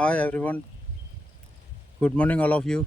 Hi everyone, good morning all of you.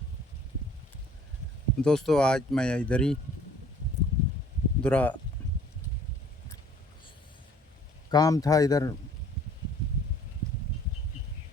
दोस्तों, आज मैं इधर ही थोड़ा काम था इधर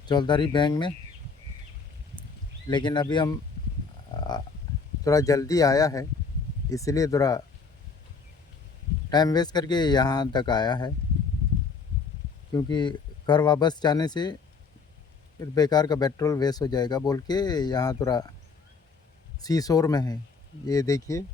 चौधरी बैंक में, लेकिन अभी हम आ, थोड़ा जल्दी आया है, इसलिए थोड़ा टाइम वेस्ट करके यहाँ तक आया है, क्योंकि घर वापस जाने से फिर बेकार का पेट्रोल वेस्ट हो जाएगा बोल के यहाँ थोड़ा सीशोर में है। ये देखिए,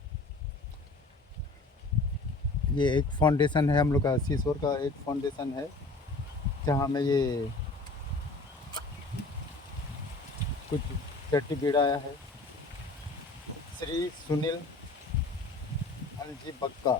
ये एक फाउंडेशन है हम लोग का, सीशोर का एक फाउंडेशन है जहाँ में ये कुछ चट्टी गिराया है। श्री सुनील जी बक्का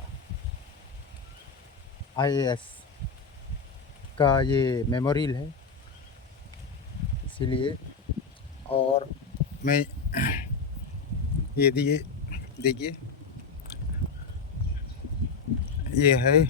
IAS का ये मेमोरियल है, इसीलिए। और मैं ये देखिए, ये है,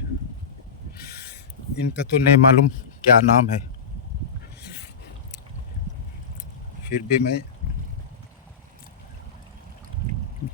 इनका तो नहीं मालूम क्या नाम है, फिर भी मैं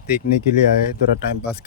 देखने के लिए आया है, थोड़ा टाइम पास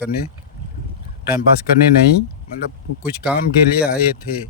करने नहीं, मतलब कुछ काम के लिए आए थे।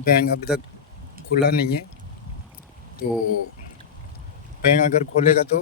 बैंक अभी तक खुला नहीं है, तो बैंक अगर खोलेगा तो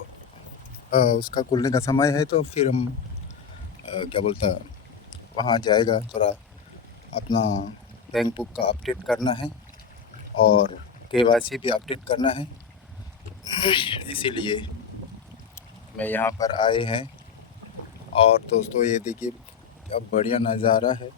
उसका खुलने का समय है, तो फिर हम क्या बोलता, वहाँ जाएगा, थोड़ा अपना बैंक बुक का अपडेट करना है और KYC भी अपडेट करना है, इसीलिए मैं यहाँ पर आए हैं। और दोस्तों, ये देखिए, क्या बढ़िया नज़ारा है,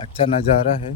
अच्छा नज़ारा है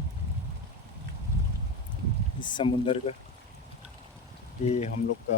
इस समुंदर का। ये हम लोग का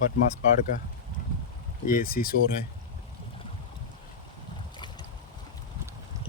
बटमास पहाड़ का ये सीशोर है,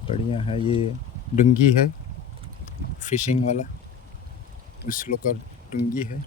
बढ़िया है। ये डुंगी है, फिशिंग वाला, उस लोग का डुंगी है।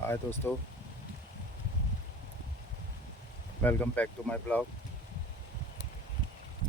हाय दोस्तों, welcome back to my blog.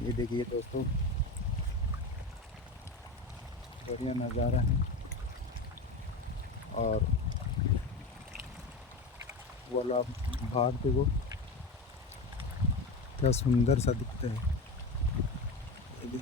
ये देखिए दोस्तों, बढ़िया नज़ारा है। और वाला बाहर देखो, क्या सुंदर सा दिखता है, ये भी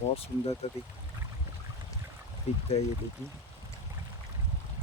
बहुत सुंदर सा दिखता है। ये देखिए,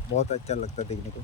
बहुत अच्छा लगता है देखने को।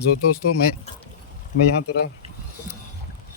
जो दोस्तों, मैं यहाँ थोड़ा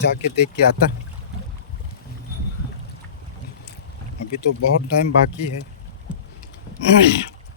जाके देख के आता, अभी तो बहुत टाइम बाकी है।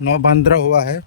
9 15 हुआ है,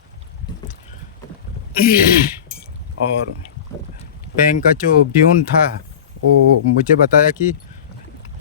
और बैंक का जो प्यून था वो मुझे बताया कि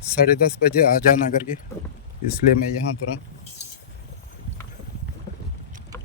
10:30 बजे आ जाना करके, इसलिए मैं यहाँ थोड़ा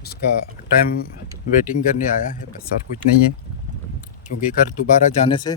उसका टाइम वेटिंग करने आया है, बस और कुछ नहीं है। क्योंकि घर दोबारा जाने से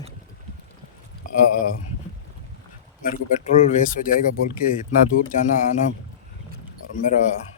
मेरे को पेट्रोल वेस्ट हो जाएगा बोल के इतना दूर जाना आना। और मेरा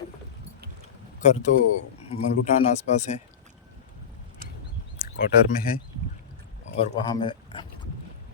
घर तो मंगलूटान आसपास है, क्वार्टर में है, और वहाँ में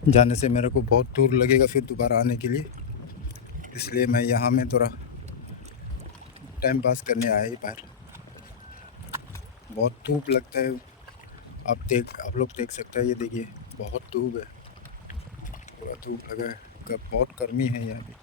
जाने से मेरे को बहुत दूर लगेगा फिर दोबारा आने के लिए, इसलिए मैं यहाँ में थोड़ा टाइम पास करने आया ही बाहर। बहुत धूप लगता है, आप लोग देख सकते हैं, ये देखिए बहुत धूप है, पूरा धूप लगा है, बहुत गर्मी है यहाँ पे।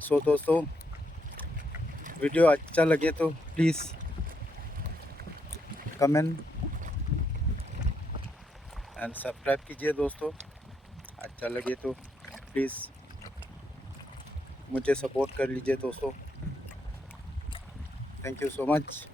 सो दोस्तों, वीडियो अच्छा लगे तो प्लीज़ कमेंट एंड सब्सक्राइब कीजिए दोस्तों। अच्छा लगे तो प्लीज़ मुझे सपोर्ट कर लीजिए दोस्तों। थैंक यू सो मच,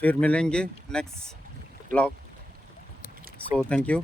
फिर मिलेंगे next blog. So thank you,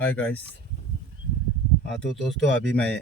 hi guys. हाँ तो दोस्तों, अभी मैं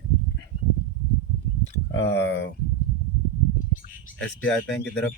SBI बैंक की तरफ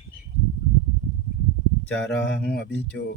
जा रहा हूँ, अभी जो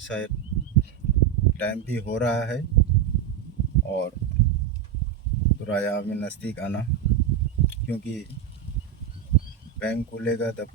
शायद टाइम भी हो रहा है और थोड़ा यहाँ में नज़दीक आना, क्योंकि बैंक खुलेगा तब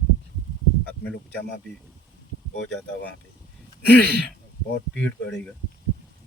आदमी लोग जमा भी हो जाता वहाँ पे बहुत भीड़ पड़ेगा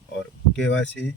और KYC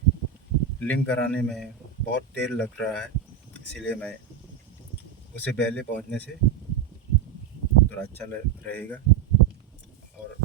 लिंक कराने में बहुत देर लग रहा है, इसीलिए मैं उसे पहले पहुँचने से थोड़ा अच्छा रहेगा। और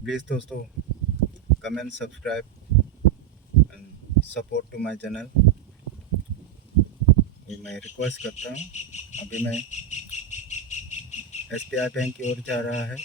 प्लीज़ दोस्तों comment, subscribe and support to my channel, ये मैं रिक्वेस्ट करता हूँ। अभी मैं SBI बैंक की ओर जा रहा है,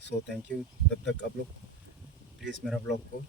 सो थैंक यू। तब तक आप लोग प्लीज़ मेरा ब्लॉग को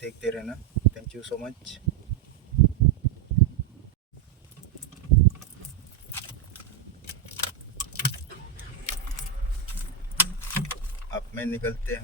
देखते रहना। Thank you so much. अब मैं निकलता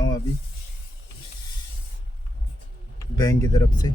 हूँ अभी बैंक की तरफ से,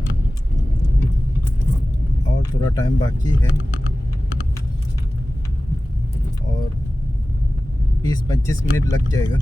और थोड़ा टाइम बाकी है और 20-25 मिनट लग जाएगा।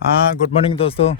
हाँ, गुड मॉर्निंग दोस्तों।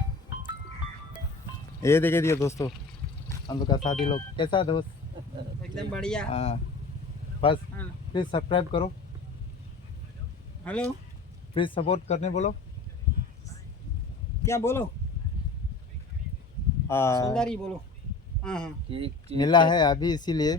ये देखिए दिए दोस्तों, हम लोग का साथी लोग कैसा है दोस्त? एकदम बढ़िया। हाँ, बस हाँ, प्लीज़ सब्सक्राइब करो, हेलो, प्लीज़ सपोर्ट करने बोलो। क्या बोलो? हाँ, सौंदर्य बोलो। हाँ हाँ। ठीक मिला है अभी इसीलिए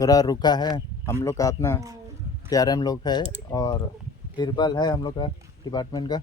थोड़ा रुका है। हम लोग का अपना TRM लोग है और तिरबल है हम लोग का डिपार्टमेंट का।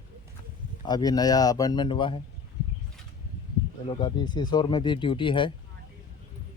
अभी नया अपॉइंटमेंट हुआ है। ये लोग अभी सिसोर में भी ड्यूटी है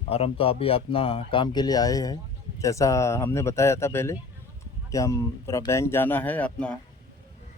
और हम तो अभी अपना काम के लिए आए हैं। जैसा हमने बताया था पहले कि हम पूरा बैंक जाना है, अपना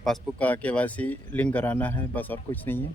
पासबुक का KYC लिंक कराना है, बस और कुछ नहीं है।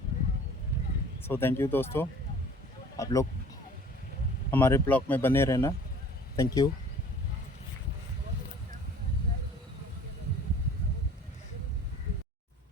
सो थैंक यू दोस्तों, आप लोग हमारे ब्लॉग में बने रहना। थैंक यू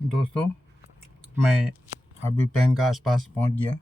दोस्तों। मैं अभी बैंक का आसपास पहुंच गया।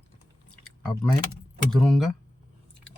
अब मैं उतरूँगा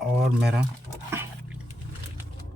और मेरा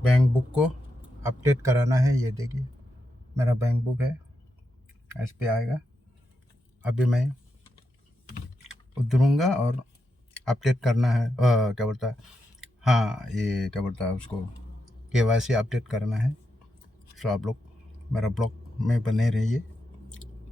बैंक बुक को अपडेट कराना है। ये देखिए मेरा बैंक बुक है, इस पे आएगा। अभी मैं उतरूँगा और अपडेट करना है। क्या बोलता है, हाँ ये क्या बोलता है उसको, KYC अपडेट करना है। सो आप लोग मेरा ब्लॉग में बने रहिए।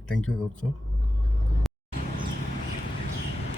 थैंक यू दोस्तों।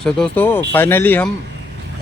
सो दोस्तों फाइनली हम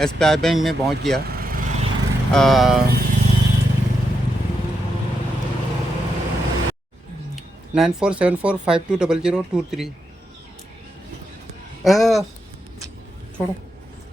SBI बैंक में पहुंच गया। 9474520023। छोड़ो,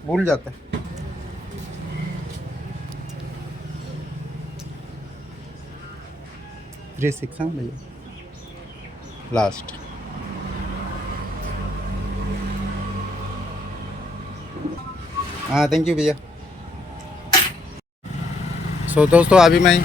भूल जाता है। 36 हाँ भैया, लास्ट। हाँ थैंक यू भैया। सो दोस्तों अभी मैं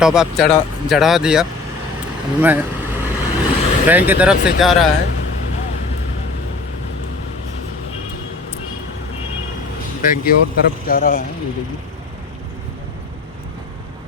टॉप अप चढ़ा दिया। अभी मैं बैंक की तरफ से जा रहा है। बैंक की ओर तरफ जा रहा है, ये देखिए।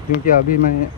क्योंकि अभी मैं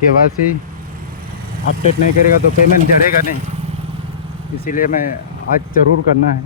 KYC अपडेट नहीं करेगा तो पेमेंट जड़ेगा नहीं, इसीलिए मैं आज ज़रूर करना है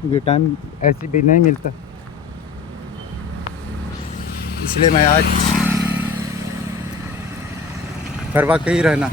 क्योंकि टाइम ऐसे भी नहीं मिलता। इसलिए मैं आज करवा के ही रहूँगा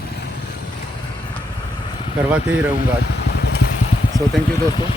आज। सो थैंक यू दोस्तों।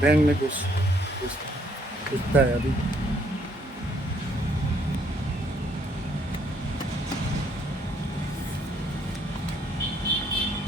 बैंक में घुसता है अभी।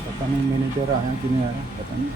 पता नहीं मैनेजर आया कि नहीं आया, पता नहीं।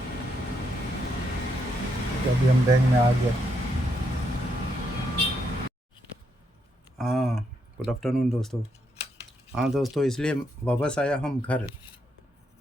तो अभी हम बैंक में आ गए। हाँ, गुड आफ्टरनून दोस्तों। हाँ दोस्तों, इसलिए वापस आया हम घर,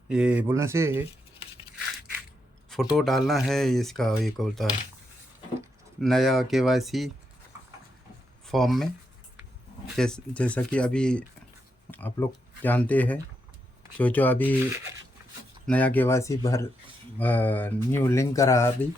ये बोलने से फ़ोटो डालना है इसका, ये क्या बोलता है, नया KYC फॉर्म में। जैसा कि अभी आप लोग जानते हैं, जो अभी नया KYC न्यू लिंक करा अभी।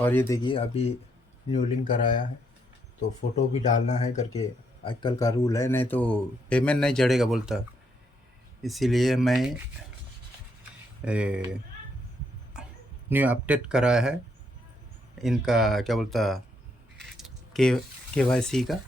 और ये देखिए अभी न्यू लिंक कराया है तो फ़ोटो भी डालना है करके आजकल का रूल है, नहीं तो पेमेंट नहीं चढ़ेगा बोलता। इसीलिए मैं न्यू अपडेट कराया है इनका, क्या बोलता, KYC का।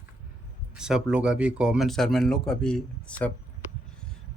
सब लोग अभी गवर्नमेंट सर्वेंट लोग अभी सब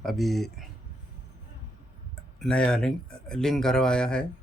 अभी नया लिंक करवाया है,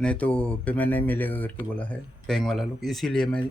नहीं तो पेमेंट नहीं मिलेगा करके बोला है बैंक वाला लोग। इसीलिए मैं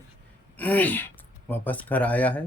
वापस घर आया है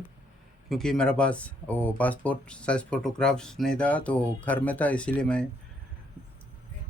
क्योंकि मेरा पास वो पासपोर्ट साइज फ़ोटोग्राफ्स नहीं था तो घर में था, इसीलिए मैं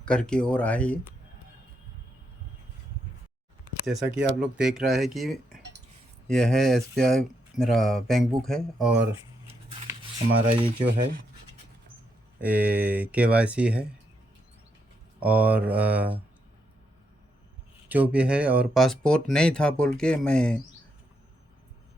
करके और आई। जैसा कि आप लोग देख रहे हैं कि यह है SBI मेरा बैंक बुक है और हमारा ये जो है KYC है और जो भी है, और पासपोर्ट नहीं था बोल के मैं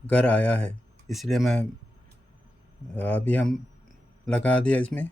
घर आया है। इसलिए मैं अभी हम लगा दिया इसमें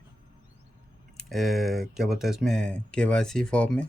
क्या बोलते हैं इसमें KYC फॉर्म में।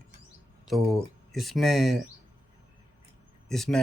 तो इसमें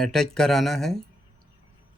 अटैच कराना है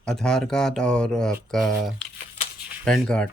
आधार कार्ड और आपका पैन कार्ड।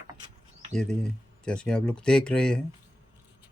ये देखिए जैसे कि आप लोग देख रहे हैं,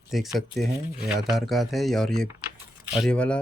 देख सकते हैं, ये आधार कार्ड है और ये वाला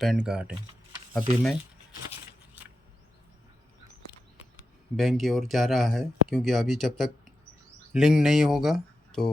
पैन कार्ड है। अभी मैं बैंक की ओर जा रहा है, क्योंकि अभी जब तक लिंक नहीं होगा तो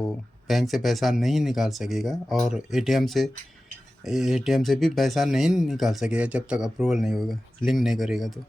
बैंक से पैसा नहीं निकाल सकेगा और एटीएम से भी पैसा नहीं निकाल सकेगा जब तक अप्रूवल नहीं होगा, लिंक नहीं करेगा तो।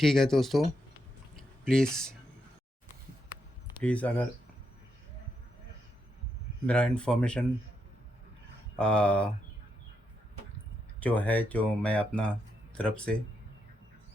ठीक है दोस्तों, प्लीज़ अगर मेरा इन्फॉर्मेशन जो मैं अपना तरफ से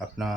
अपना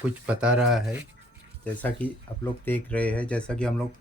कुछ बता रहा है, जैसा कि आप लोग देख रहे हैं, जैसा कि हम लोग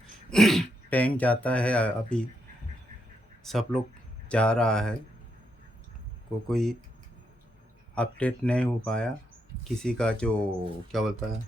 बैंक जाता है, अभी सब लोग जा रहा है, कोई अपडेट नहीं हो पाया, किसी का जो क्या बोलता है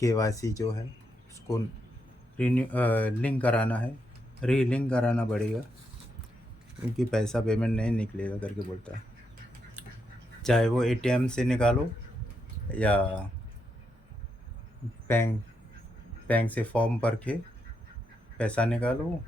KYC जो है उसको लिंक कराना है, रीलिंक कराना पड़ेगा, क्योंकि पैसा पेमेंट नहीं निकलेगा करके बोलता है। चाहे वो ATM से निकालो या बैंक से फॉर्म भर के पैसा निकालो,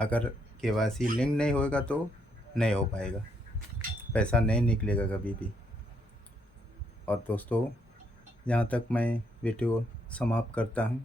अगर KYC लिंक नहीं होएगा तो नहीं हो पाएगा, पैसा नहीं निकलेगा कभी भी। और दोस्तों, यहाँ तक मैं वीडियो समाप्त करता हूँ,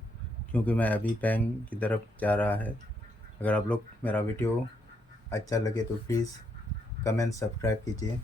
क्योंकि मैं अभी बैंक की तरफ जा रहा है। अगर आप लोग मेरा वीडियो अच्छा लगे तो प्लीज़ कमेंट सब्सक्राइब कीजिए।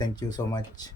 Thank you so much.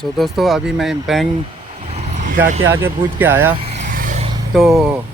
So दोस्तों, अभी मैं बैंक जाके आगे पूछ के आया, तो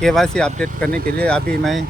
KYC अपडेट करने के लिए अभी मैं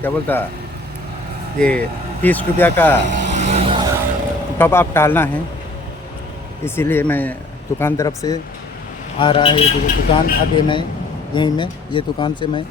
क्या बोलता, ये 30 रुपया का टॉप अप डालना है, इसीलिए मैं दुकान तरफ से आ रहा है। ये दुकान अभी मैं यहीं में, ये दुकान से मैं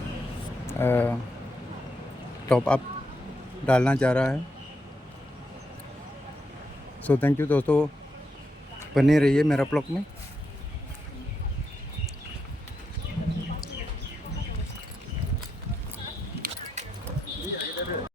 टॉप अप डालना चाह रहा है। सो थैंक यू दोस्तों, बने रहिए मेरा ब्लॉग में।